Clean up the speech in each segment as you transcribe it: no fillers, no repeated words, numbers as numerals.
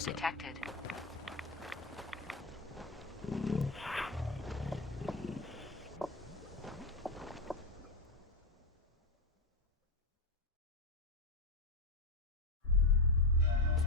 so. Detected.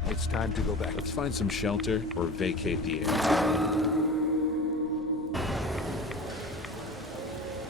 It's time to go back. Let's find some shelter or vacate the area.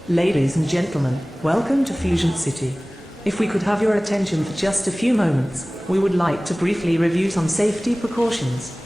Ladies and gentlemen, welcome to Fusion City. If we could have your attention for just a few moments, we would like to briefly review some safety precautions.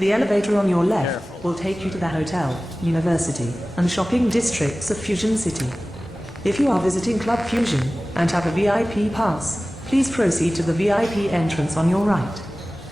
The elevator on your left will take you to the hotel, university, and shopping districts of Fusion City. If you are visiting Club Fusion and have a VIP pass, please proceed to the VIP entrance on your right.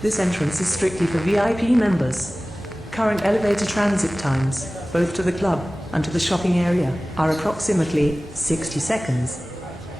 This entrance is strictly for VIP members. Current elevator transit times, both to the club and to the shopping area, are approximately 60 seconds.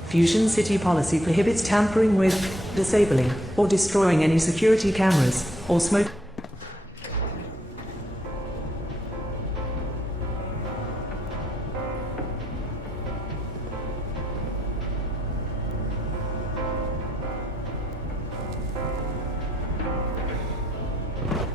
Fusion City policy prohibits tampering with, disabling, or destroying any security cameras, or smoke.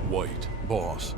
Wait, boss.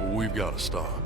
We've got to stop.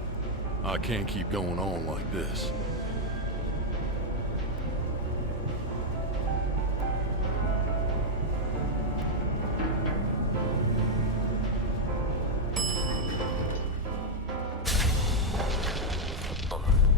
I can't keep going on like this.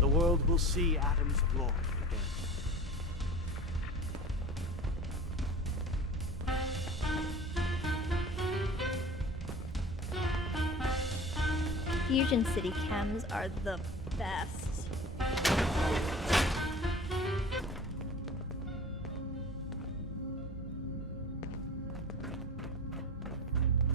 The world will see Adam's glory again. Fusion City cams are the best.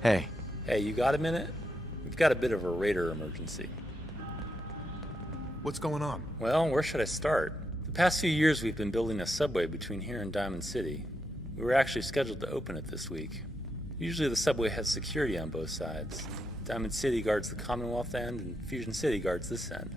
Hey. Hey, you got a minute? We've got a bit of a raider emergency. What's going on? Well, where should I start? The past few years we've been building a subway between here and Diamond City. We were actually scheduled to open it this week. Usually the subway has security on both sides. Diamond City guards the Commonwealth end and Fusion City guards this end.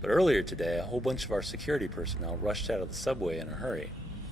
But earlier today, a whole bunch of our security personnel rushed out of the subway in a hurry.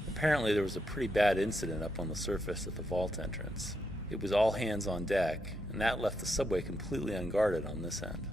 Apparently there was a pretty bad incident up on the surface at the vault entrance. It was all hands on deck, and that left the subway completely unguarded on this end.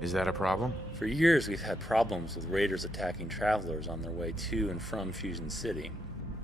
Is that a problem? For years, we've had problems with raiders attacking travelers on their way to and from Fusion City.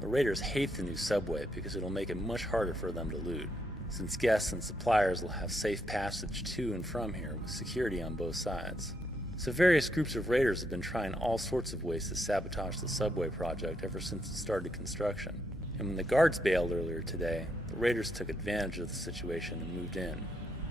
The raiders hate the new subway because it'll make it much harder for them to loot, since guests and suppliers will have safe passage to and from here with security on both sides. So various groups of raiders have been trying all sorts of ways to sabotage the subway project ever since it started construction. And when the guards bailed earlier today, the raiders took advantage of the situation and moved in.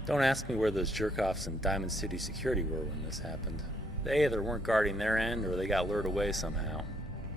Don't ask me where those jerk-offs in Diamond City security were when this happened. They either weren't guarding their end or they got lured away somehow.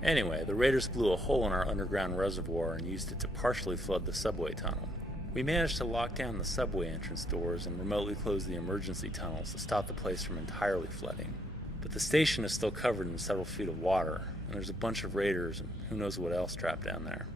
Anyway, the raiders blew a hole in our underground reservoir and used it to partially flood the subway tunnel. We managed to lock down the subway entrance doors and remotely close the emergency tunnels to stop the place from entirely flooding. But the station is still covered in several feet of water, and there's a bunch of raiders and who knows what else trapped down there.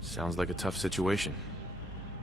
Sounds like a tough situation.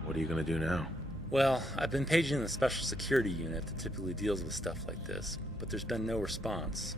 What are you gonna do now? Well, I've been paging the special security unit that typically deals with stuff like this, but there's been no response.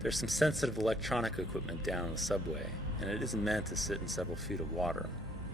There's some sensitive electronic equipment down in the subway, and it isn't meant to sit in several feet of water.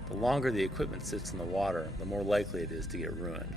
The longer the equipment sits in the water, the more likely it is to get ruined.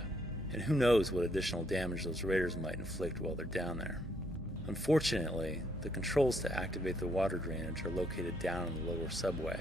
And who knows what additional damage those raiders might inflict while they're down there. Unfortunately, the controls to activate the water drainage are located down in the lower subway.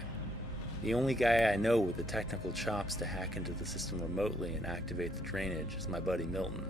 The only guy I know with the technical chops to hack into the system remotely and activate the drainage is my buddy Milton,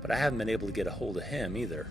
but I haven't been able to get a hold of him either.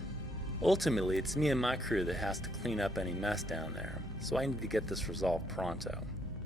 Ultimately, it's me and my crew that has to clean up any mess down there, so I need to get this resolved pronto.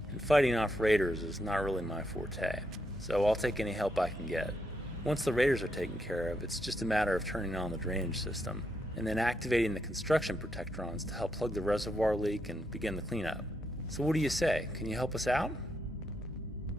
And fighting off raiders is not really my forte, so I'll take any help I can get. Once the raiders are taken care of, it's just a matter of turning on the drainage system, and then activating the construction protectrons to help plug the reservoir leak and begin the cleanup. So what do you say? Can you help us out?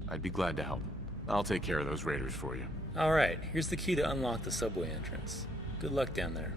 I'd be glad to help. I'll take care of those raiders for you. Alright, here's the key to unlock the subway entrance. Good luck down there.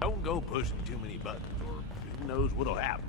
Don't go pushing too many buttons, or who knows what'll happen.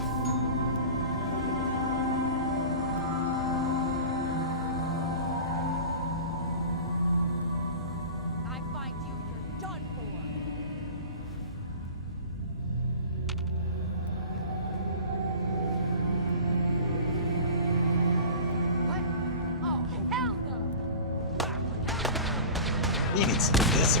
Needed some of this.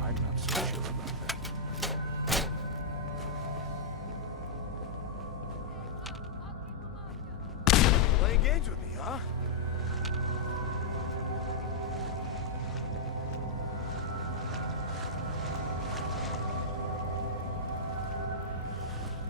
I'm not so sure about that. Playing games with me, huh?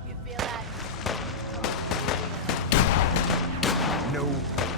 You feel that? No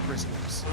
prisoners.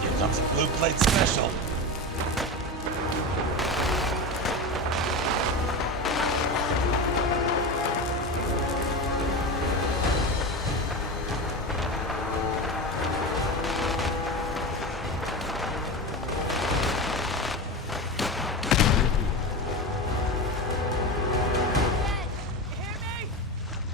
Here comes a blue plate special.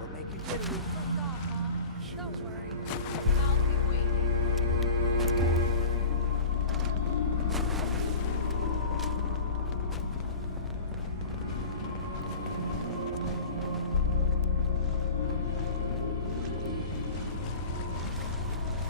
We'll make it good. Don't worry. I'll be waiting.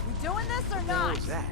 We doing this or What not? was that?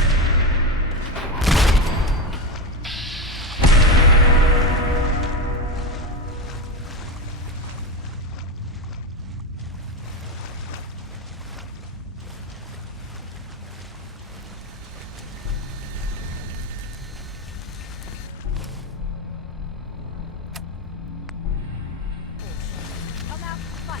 Come out for fun.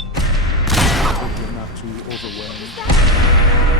Hope you're not too overwhelmed.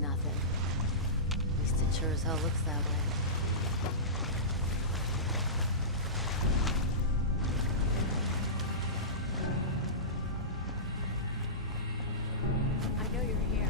Nothing. At least it sure as hell looks that way. I know you're here.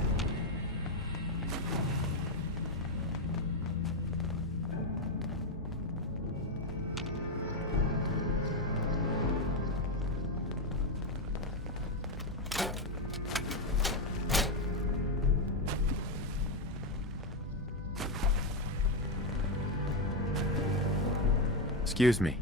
Excuse me.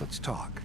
Let's talk.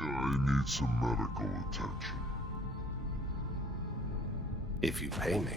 I need some medical attention. If you pay me.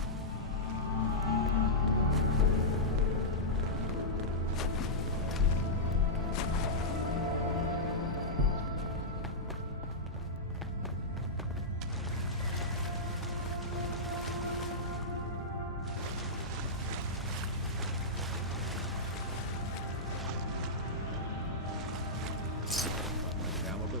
Caliber.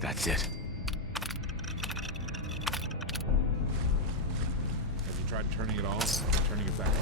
That's it. Have you tried turning it off? Turning it back on?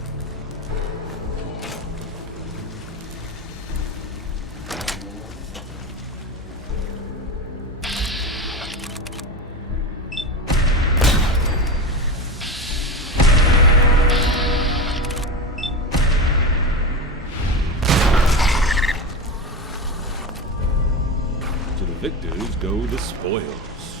To the victors go the spoils.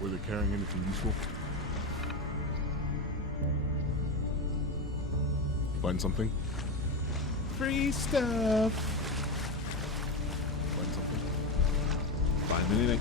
Were they carrying anything useful? Find something? Free stuff. Find something? Find anything?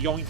Yoink!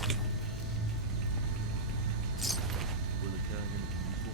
Were they carrying anything useful?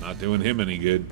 Not doing him any good.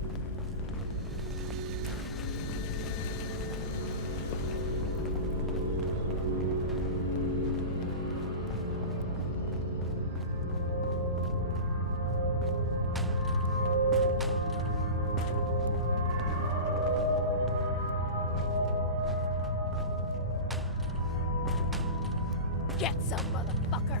Get some, motherfucker!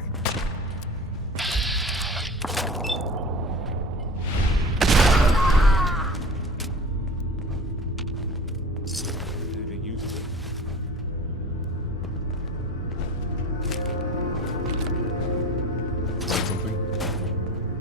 Anything useful? Find something?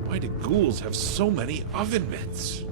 Why do ghouls have so many oven mitts?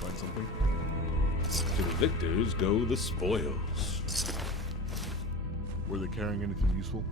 Find something? To the victors go the spoils. Were they carrying anything useful?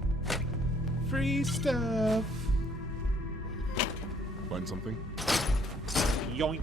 Free stuff. Find something? Yoink.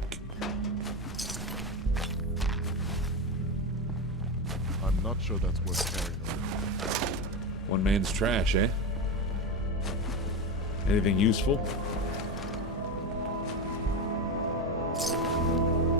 I'm not sure that's worth carrying. One man's trash, eh? Anything useful?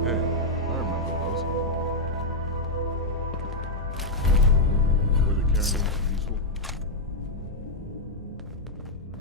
Hey, I remember those. Were they carrying anything useful?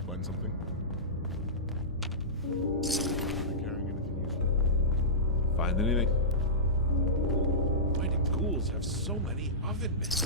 Find something? Were they carrying anything useful? Find anything? Why do ghouls have so many oven mitts?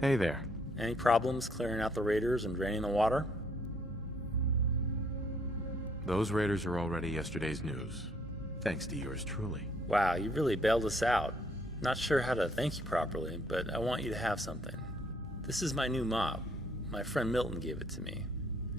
Hey there. Any problems clearing out the raiders and draining the water? Those raiders are already yesterday's news. Thanks to yours truly. Wow, you really bailed us out. Not sure how to thank you properly, but I want you to have something. This is my new mop. My friend Milton gave it to me.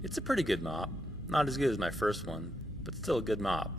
It's a pretty good mop. Not as good as my first one, but still a good mop.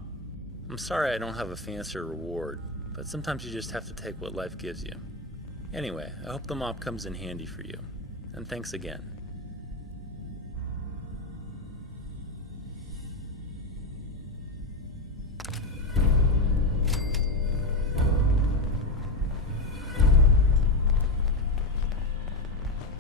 I'm sorry I don't have a fancier reward, but sometimes you just have to take what life gives you. Anyway, I hope the mop comes in handy for you, and thanks again.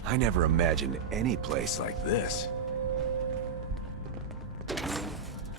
I never imagined any place like this.